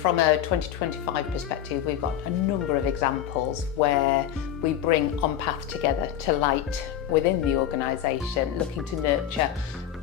From a 2025 perspective, we've got a number of examples where we bring OnPath together to light within the organisation, looking to nurture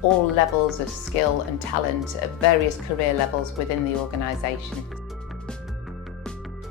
all levels of skill and talent at various career levels within the organisation.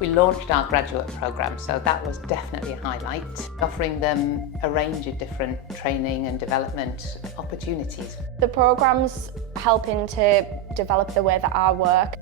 We launched our graduate programme, so that was definitely a highlight, offering them a range of different training and development opportunities. The programme's helping to develop the way that I work,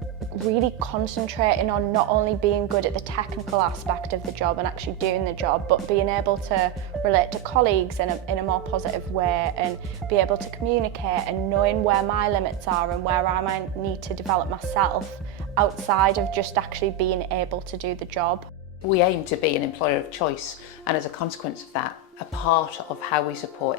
really concentrating on not only being good at the technical aspect of the job and actually doing the job, but being able to relate to colleagues in a more positive way and be able to communicate and knowing where my limits are and where I might need to develop myself outside of just actually being able to do the job. We aim to be an employer of choice, and as a consequence of that, a part of how we support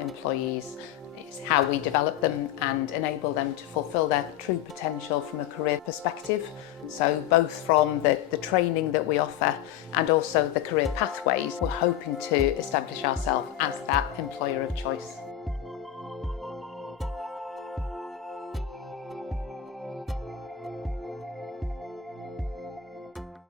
employees is how we develop them and enable them to fulfil their true potential from a career perspective. So both from the training that we offer and also the career pathways, we're hoping to establish ourselves as that employer of choice.